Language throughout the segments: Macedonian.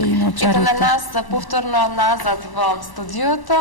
Ете на нас повторно назад во студиото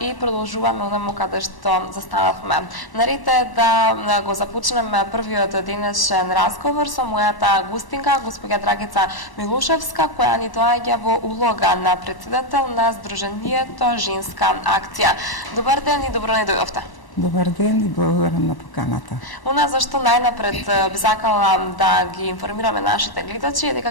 и продолжуваме онаму каде што застанавме. Наред е да го започнеме првиот денешен разговор со мојата гостинка, госпоѓа Драгица Милушевска, која ни доаѓа во улога на председател на Сдруженијето Женска акција. Добар ден и добро ни дојдовте. Добар ден и благодарам на поканата. Она зашто најнапред би сакала да ги информираме нашите гледачи дека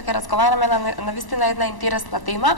ќе разговараме на вистина една интересна тема,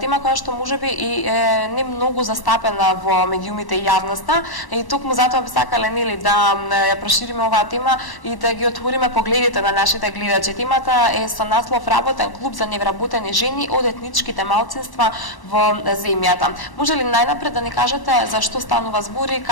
тема која што можеби и не многу застапена во медиумите и јавноста, и токму затоа би сакале нели да ја прошириме оваа тема и да ги отвориме погледите на нашите гледачи. Темата е со наслов Работен клуб за невработени жени од етничките малцинства во земјата. Може ли најнапред да ни кажете зашто станува збор и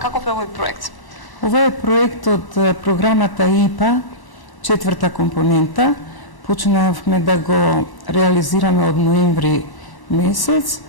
каков е овој проект? Ова е проект од програмата ИПА, четврта компонента. Почнавме да го реализираме од ноември месец,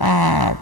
а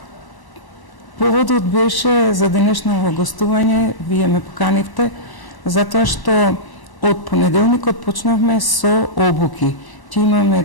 поводот беше за денешното гостување, вие ме поканивте, затоа што од понеделникот почнавме со обуки. Ти имаме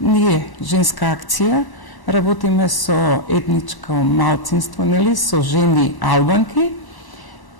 ние женска акција, работиме со етничко малцинство, нели, со жени албанки,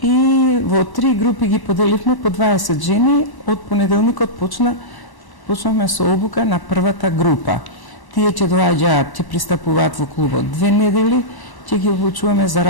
и во 3 групи ги поделивме по 20 жени. Од понеделникот почнавме со обука на првата група. Тие ќе доаѓаат, ќе пристапуваат во клубот 2 недели, ќе ги обучуваме за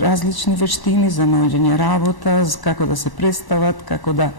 различни вештини, за наоѓање работа, за како да се представат, како да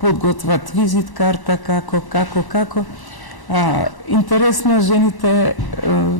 подготват визит карта, како. Интересно, жените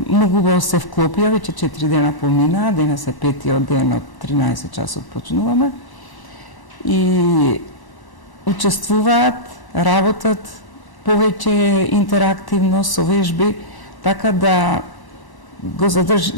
многу убаво се вклопија, веќе 4 дена поминаа, денес е 5-тиот ден, од 13 часот почнуваме, и учествуваат, работат повеќе интерактивно со вежби, така да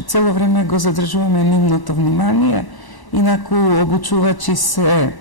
цело време го задржуваме нивното внимание. Инаку обучувачи се,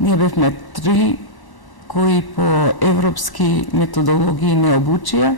ние бевме 3 кои по европски методологии не обучија.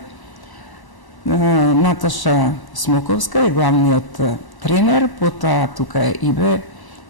Наташа Смоковска е главниот тренер, потоа тука е Ибе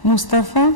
Мустафа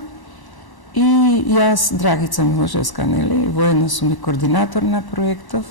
и јас, Драгица Милушевска, нели, воедно сум и координатор на проектов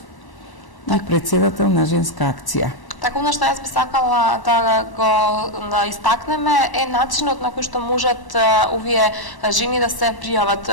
и председател на Женска акција. Така, она што јас би сакала да го истакнеме е начинот на кој што можат овие жени да се пријават.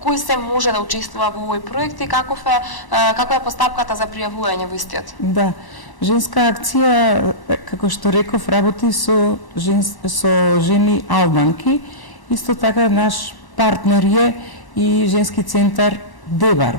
Кој се може да учествува во овој проект и каква е постапката за пријавување во истиот? Да, Женска акција, како што реков, работи со жени албанки. Исто така наш партнер е и Женски центар Дебар.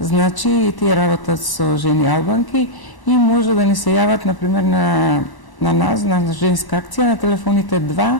Значи, тие работат со жени албанки и може да ни се јават, например, на нас, на Женска акција, на телефоните 2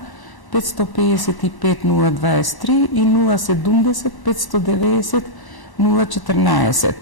555 023 и 070 590 014.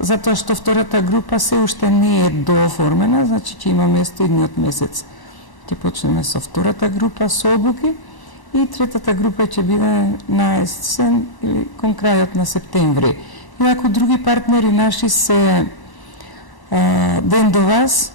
Затоа што втората група се уште не е дооформена, значи ќе има место едниот месец. Ќе почнеме со втората група со обуки и третата група ќе биде на есен или кон крајот на септември. Иако други партнери наши се Ден до вас,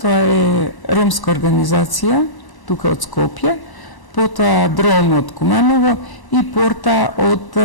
тоа е ромска организација, тука од Скопје, потоа Дрон од Куманово и Порта од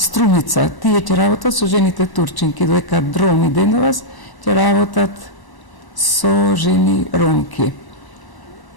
Струмица. Тие ќе работат со жените турчинки, додека Дрон и Ден до вас ќе работат со жени ромки.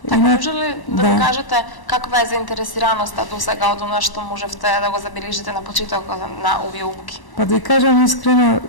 Така, може ли да кажете каква е заинтересираноста до сега од она што можевте да го забележите на почетокот на овие обуки? Па да кажам искрено,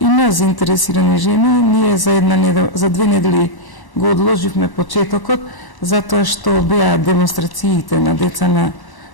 има заинтересирани жени. Ние за 2 недели го одложивме почетокот, затоа што беа демонстрациите на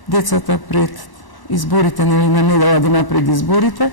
децата пред изборите, нели, на недела дена пред изборите.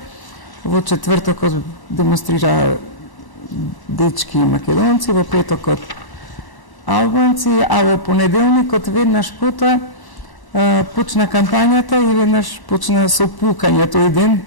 Во четвртокот демонстрираа дечки и македонци, во петокот албанци, а во понеделникот веднаш потоа почна кампањата и веднаш почна со пукање тој ден.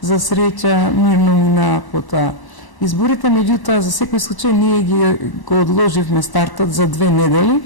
За среќа мирно мина потоа изборите, меѓутоа за секој случај ние го одложивме стартот за 2 недели.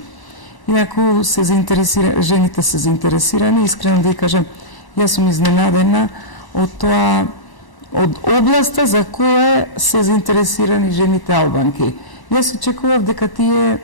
Инаку жените се заинтересирани, искрено да кажам, јас сум изненадена од областа за која се заинтересирани жените албанки. Јас очекував дека тие,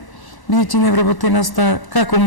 бидејќи невработеноста како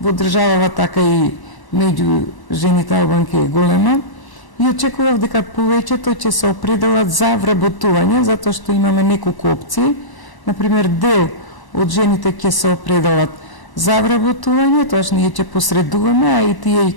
во државава, така и меѓу жените албанки е голема, и очекував дека повеќето ќе се определат за вработување, затоа што имаме неколку опции. Например, дел од жените ќе се определат за вработување, тоа ние ќе посредуваме, а и тие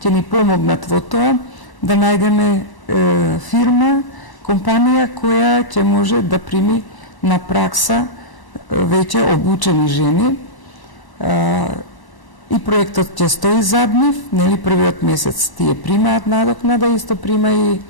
ќе ни помогнат во тоа да најдеме фирма, компанија која ќе може да прими на пракса веќе обучени жени. И проектот ќе стои зад нив, нели првиот месец тие примаат надокнада, исто прима и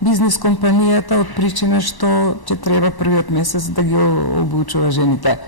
бизнис компанијата од причина што ќе треба првиот месец да ги обучува жените.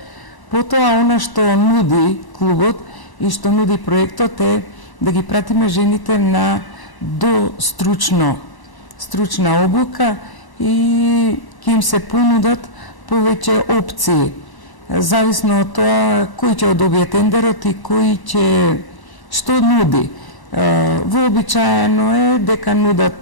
Потоа, она што нуди клубот и што нуди проектот е да ги пратиме жените на до стручна обука и ќе им се понудат повеќе опции, зависно од тоа кој ќе одобие тендерот и кој ќе што нуди. Вообичаено е дека нудат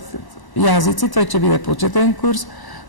јазици, тоа ќе биде почетен курс,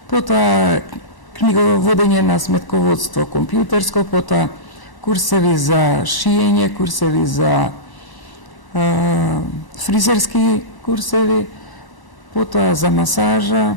потоа книговодење на сметководство компјутерско, потоа курсеви за шиење, курсеви за фризерски курсеви, потоа за масажа.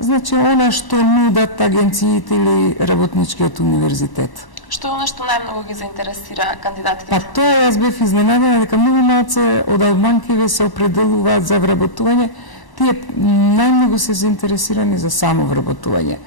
Значи, она што нудат агенциите или работничкиот универзитет. Што е она што најмногу ги заинтересира кандидатите? Па тоа јас бев изненадена дека многу малце од албанкиве се определуваат за вработување. Тие најмногу се заинтересирани за само вработување.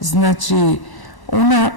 Значи, она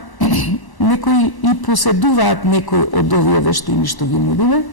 некои и поседуваат некои од овие вештини што ги нудиме,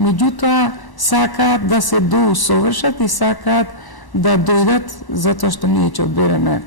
меѓутоа сакаат да се доусовршат и сакаат да дојдат затоа што ние ќе одбереме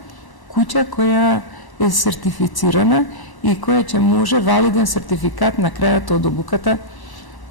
куќа која е сертифицирана и која ќе може валиден сертификат на крајот од обуката,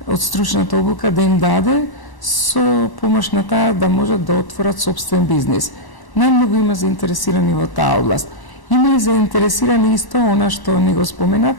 од стручната обука да им даде со помош на таа да можат да отворат собствен бизнис. Најмногу има заинтересирани во таа област. Има и заинтересирани исто, она што не го спомена,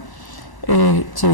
че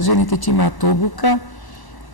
жените ќе имаат обука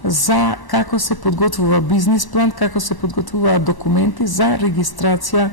за како се подготвува бизнис план, како се подготвуваат документи за регистрација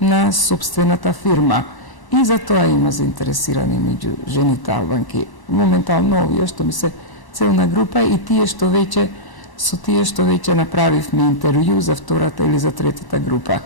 на собствената фирма. И за тоа има заинтересирани меѓу жените албанки. Моментално овие што ми се целна група и тие што веќе направивме интервју за втората или за третата група.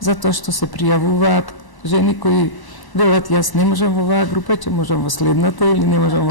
Затоа што се пријавуваат жени кои велат јас не можам во оваа група, ќе можам во следната или не можам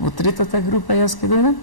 во третата група, јас ќе дојдам.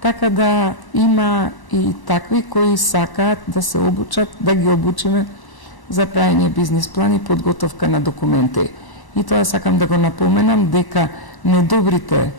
Така да има и такви кои сакаат да се обучат, да ги обучиме за правење бизнис план и подготовка на документи. И тоа сакам да го напоменам дека недобрите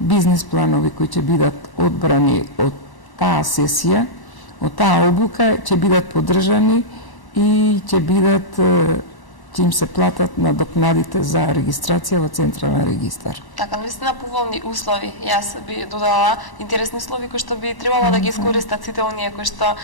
бизнис планови кои ќе бидат одбрани од таа сесија, од таа обука, ќе бидат поддржани и ќе им се платат надокнадите за регистрација во Централен регистар. Така, наистина поволни услови. Јас би додала интересни услови кои што би требало да ги искористат сите оние кои што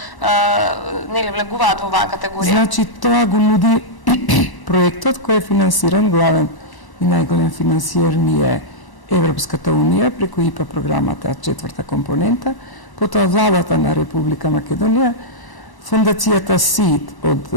нели влегуваат во оваа категорија. Значи, тоа го нуди проектот кој е финансиран, главен и најголем финансиер ни е Европската унија преку ИПА програмата, четврта компонента, потоа владата на Република Македонија, фондацијата СИД од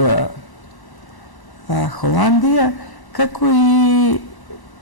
Холандија, како и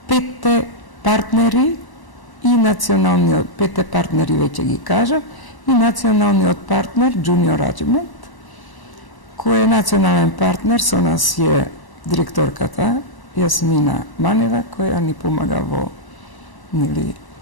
петте партнери веќе ги кажа, и националниот партнер Junior Regiment, кој е национален партнер, со нас е директорката Јасмина Манева, која ни помага во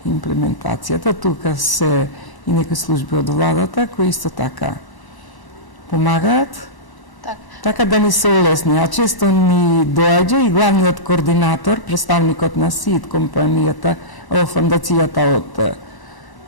имплементацијата. Тука се и некои служби од владата кои исто така помагаат. Така да ни се улесни, а често ни доаѓа и главниот координатор, представникот на СИД компанијата, фондацијата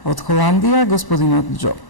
од Холандија, господинот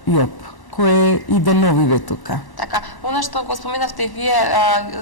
Јоп, кој и деновиве тука. Така, она што го споменавте и вие,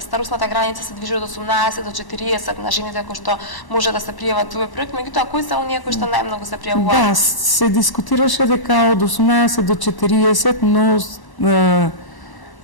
старосната граница се движи од 18 до 40 на жените кои што може да се пријават овој проект, меѓутоа кои се оние кои што најмногу се пријавуваат? Да, се дискутираше дека од 18 до 40, но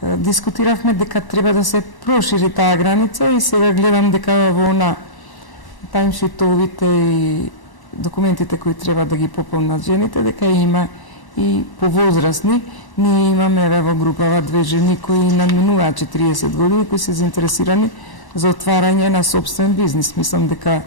дискутиравме дека треба да се прошири таа граница и сега гледам дека во тајмшитовите и документите кои треба да ги пополнат жените, дека има и повозрастни. Ние имаме во групава две жени кои надминуваат 40 години, кои се заинтересирани за отварање на собствен бизнис. Мислам дека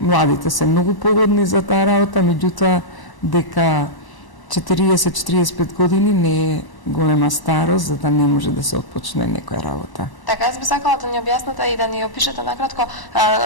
младите се многу погодни за таа работа, меѓутоа дека 40-45 години не е голема старост за да не може да се отпочне некоја работа. Така, јас би сакала да ни објасните и да ни опишете накратко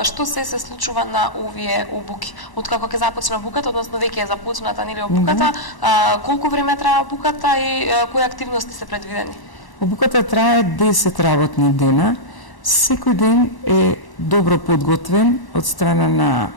што се случува на овие обуки. Откако ќе започне обуката, односно веќе е започната нели обуката, колку време трае обуката и кои активности се предвидени? Обуката трае 10 работни дена. Секој ден е добро подготвен од страна на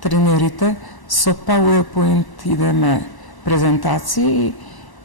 тренерите. Со PowerPoint идеме презентации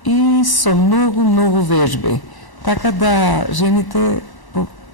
и со многу вежби. Така да жените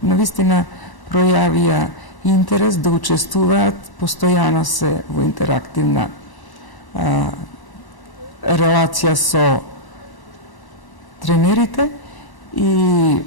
навистина пројавија интерес да учествуваат, постојано се во интерактивна релација со тренерите и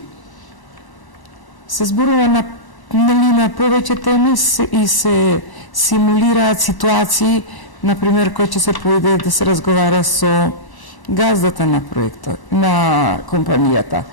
се зборува на повеќе теми и се симулираат ситуации, например, кој ќе се поиде да се разговара со газдата на проектот, на компанијата.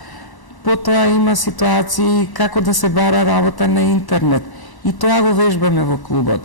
Потоа има ситуации како да се бара работа на интернет и тоа го вежбаме во клубот.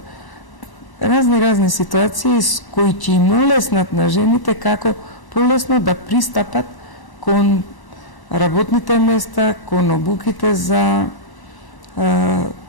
Разни ситуации кои ќе им улеснат на жените како полесно да пристапат кон работните места, кон обуките за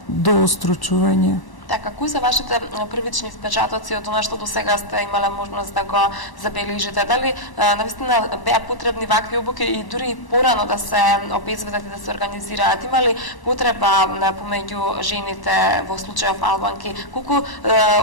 доостручување. Така, кои се вашите првични впечатоци од тоа што до сега сте имале можност да го забележите? Дали навистина беа потребни вакви обуки и дури и порано да се обезведат и да се организираат? Има ли потреба помеѓу жените во случајов албанки? Колку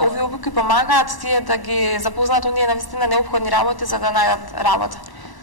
овие обуки помагаат тие да ги запознаат оние навистина неопходни работи за да најдат работа?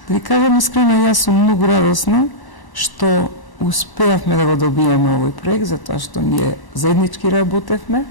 Да ви кажам искрено, јас сум многу радосна што успеавме да го добиеме овој проект, затоа што ние заеднички работевме,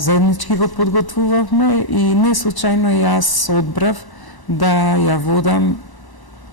заеднички го подготвувавме и не случајно јас одбрав да ја водам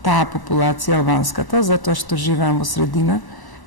таа популација албанската, затоа што живеам во средина,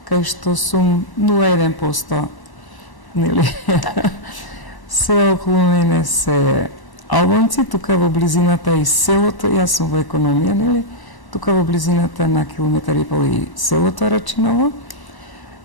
кај што сум 0,1%, нели? Се околу мене се албанци, тука во близината и селото, јас сум во економија, нели? Тука во близината на километар и пол и селото Рачиново.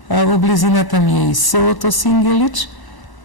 Во близината ми е и селото Сингелич,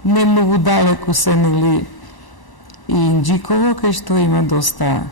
не многу далеку се нели и Инџиково, кај што има доста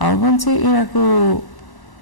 албанци, инаку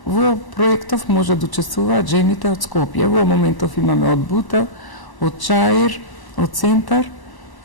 во проектов може да учествуваат жените од Скопје. Во моментов имаме од Бута, од Чаир, од Центар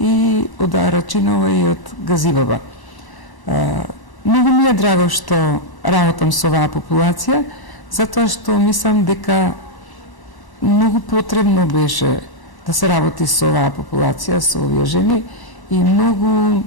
и од Рачиново и од Газибаба. Многу ми е драго што работам со оваа популација, затоа што мислам дека многу потребно беше да се работи со оваа популација, со овие жени и многу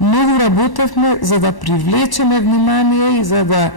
многу работевме за да привлечеме внимание и за да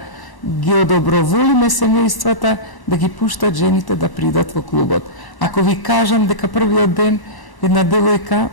ги одоброволиме семејствата да ги пуштат жените да придат во клубот. Ако ви кажам дека првиот ден една девојка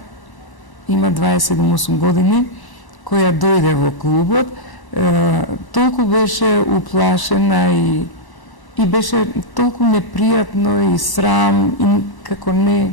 има 27 години, која дојде во клубот, толку беше уплашена и беше толку непријатно и срам и како не...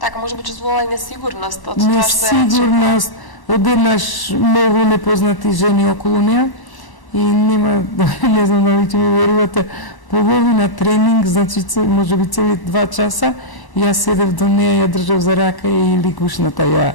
Така, може би чувствувала и несигурност од тоа што е несигурност, одеднаш многу непознати жени околу неа и нема, не знам дали ќе ми верувате, половина тренинг, значи може би цели 2 часа, јас седев до неја, ја држав за рака и ликушната ја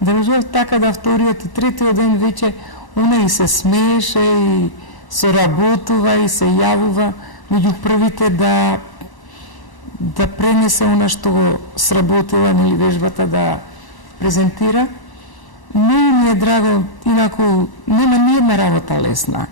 држав, така да вториот и третиот ден веќе она и се смееше и соработува и се јавува меѓу првите да пренесе она што го сработила нели вежбата да презентира. Многу ми е драго, инаку нема ниједна работа лесна.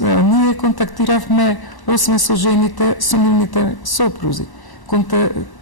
Ние контактиравме, освен со жените, со нивните сопрузи.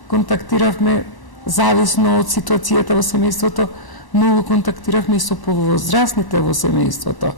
Контактиравме зависно од ситуацијата во семејството, многу контактиравме и со повозрастните во семејството.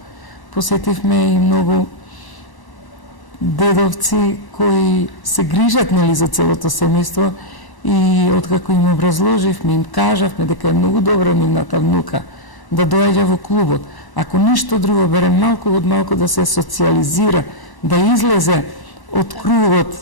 Посетивме и многу дедовци кои се грижат нели за целото семејство и откако им образложивме, им кажавме дека е многу добро нивната внука да доаѓа во клубот. Ако ништо друго, берем малку од малку да се социализира, да излезе од кругот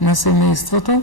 на семејството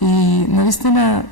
и навистина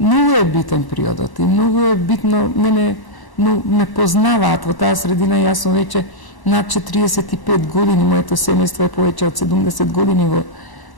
многу е битен периодот и многу е битно, мене ме познаваат во таа средина, јас сум веќе над 45 години, моето семејство е повеќе од 70 години во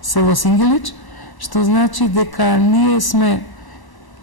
село Сингелич, што значи дека ние сме,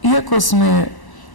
иако сме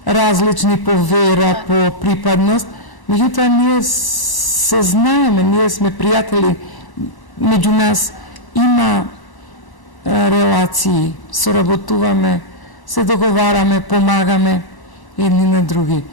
различни по вера, по припадност, меѓутоа ние се знаеме, ние сме пријатели, меѓу нас има релации, соработуваме, се договараме, помагаме едни на други.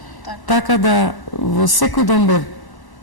Така да во секој дом бе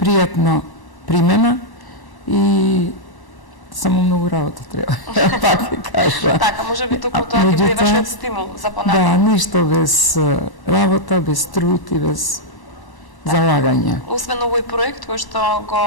пријатно примена и само многу работа треба. Така ќе кажа. Така, може би туку тоа ни беше стимул за понатаму. Да, ништо без работа, без труд и без залагање. Освен овој проект кој што го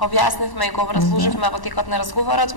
објаснивме и го образложивме во текот на разговорот,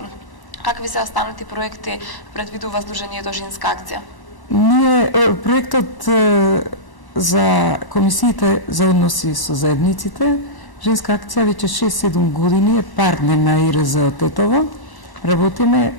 какви се останати проекти предвидува Сдруженијето Женска акција? Ние проектот за комисиите за односи со заедниците, Женска акција веќе 6-7 години е партнер на ИРЗ Тетово. Работиме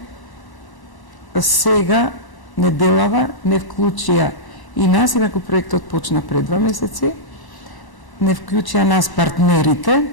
сега, неделава, не вклучија и нас, инаку проектот почна пред 2 месеци, не вклучија нас партнерите,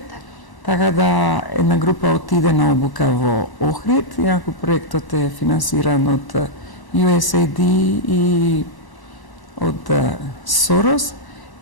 така да една група отиде на обука во Охрид, инаку проектот е финансиран од USAID и од Сорос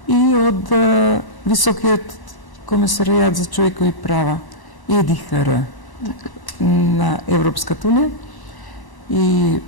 и од Високиот комесаријат за човекови права, ЕДИХР, на Европската унија. И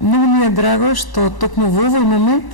многу ми е драго што токму во овој момент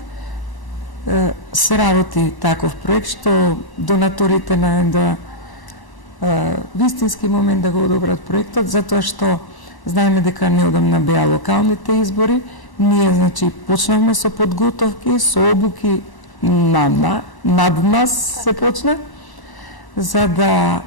се работи таков проект, што донаторите на вистински момент да го одобрат проектот, затоа што знаеме дека неодамна беа локалните избори. Ние, значи, почнавме со подготовки, со обуки над нас се почна, за да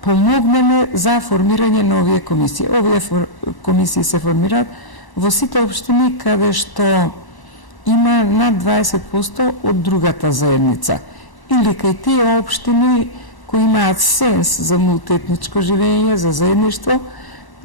помогнеме за формирање на овие комисии. Овие комисии се формираат во сите општини каде што има над 20% од другата заедница. Или кај тие општини кои имаат сенс за мултиетничко живење, за заедништво.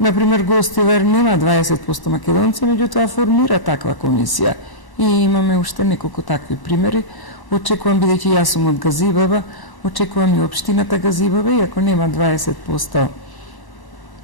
Например, Гостивар нема 20% македонци, меѓутоа формира таква комисија. И имаме уште неколку такви примери. Очекувам, бидејќи јас сум од Газибаба, очекувам и општината Газибаба, иако нема 20%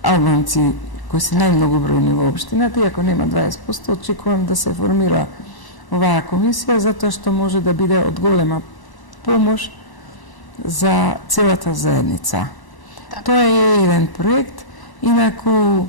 албанци кои се најмногу бројни во општината, иако нема 20%, очекувам да се формира оваа комисија, затоа што може да биде од голема помош за целата заедница. Тоа е еден проект. Инаку,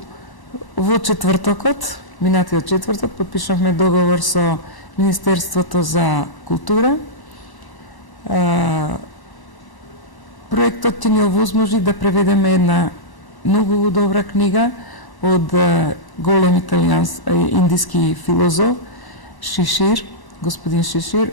во четвртокот, минатиот четврток, подпишавме договор со Министерството за култура. Проектот ќе ни овозможи да преведеме една многу добра книга од голем индиски филозоф Шишир, господин Шишир.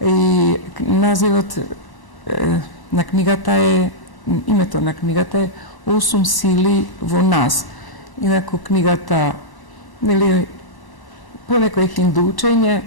И називот на книгата е, името на книгата е 8 сили во нас. Инаку книгата, нели, по некој хинду учење,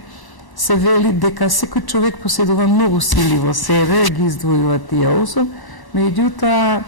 се вели дека секој човек поседува многу сили во себе, ги издвојува тие 8, меѓутоа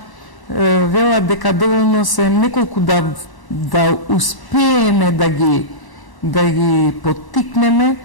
велат дека доволно се неколку да успееме да ги поттикнеме,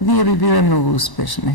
ние би биле многу успешни.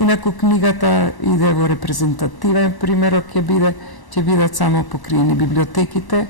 Инаку книгата иде во репрезентативен примерок, ќе бидат само покриени библиотеките,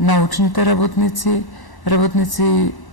научните работници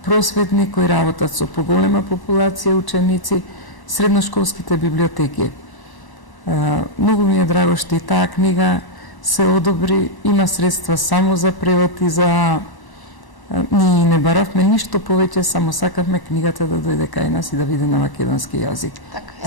просветни кои работат со поголема популација ученици, средношколските библиотеки. Многу ми е драго што и таа книга се одобри, има средства само за превод и за... Ние не баравме ништо повеќе, само сакавме книгата да дојде кај нас и да биде на македонски јазик.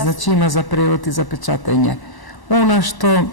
Значи има за превод и за печатање. Она што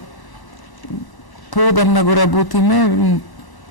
поодамна го работиме,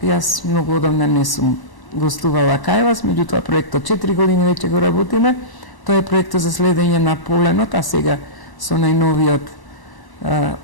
јас многу одамна не сум гостувала кај вас, меѓутоа проектот 4 години веќе го работиме. Тоа е проектот за следење на поленот, а сега со најновиот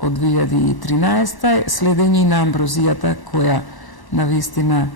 од 2013 следење на амброзијата, која навистина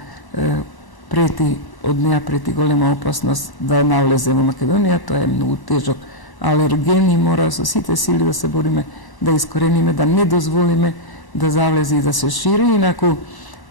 од неа прети голема опасност да навлезе во Македонија. Тоа е многу тежок алерген и мора со сите сили да се бориме да искорениме, да не дозволиме да завлезе и да се шири. Инаку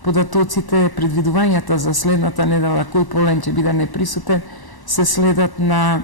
податоците, предвидувањата за следната недела кој полен ќе биде неприсутен, се следат на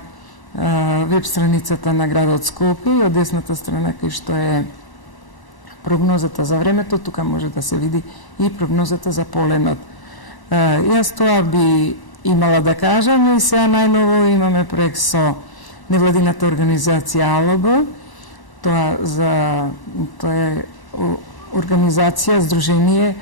веб страницата на градот Скопје, од десната страна кај што е прогнозата за времето, тука може да се види и прогнозата за поленот. Јас тоа би имала да кажам. И сега најново имаме проект со невладината организација АЛОБ. Тоа е организација, здружение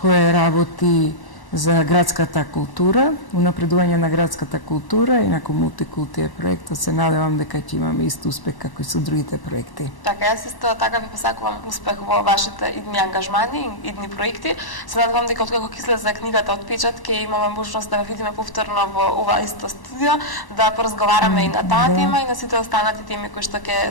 кое работи за градската култура, унапредување на градската култура и на мултикулти проектот. Се надевам дека ќе имаме ист успех како и со другите проекти. Така, јас исто така ви посакувам успех во вашите идни ангажмани, идни проекти. Се надевам дека откако ќе излезе книгата од печат, ќе имаме можност да ве видиме повторно во ова исто студио, да поразговараме и на таа тема и на сите останати теми кои што ќе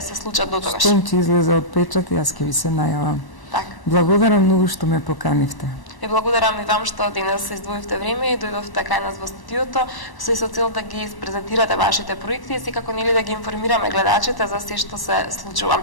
се случат до тогаш. Штом ќе излезе од печат, јас ќе ви се најавам. Така. Благодарам многу што ме поканивте. И благодарам и вам што денес се издвоивте време и дојдовте кај нас во студиото со цел да ги презентирате вашите проекти и секако нели да ги информираме гледачите за се што се случува.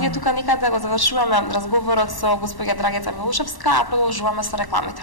Ние тука никаде го завршуваме разговорот со госпоѓа Драгица Милушевска, а продолжуваме со рекламите.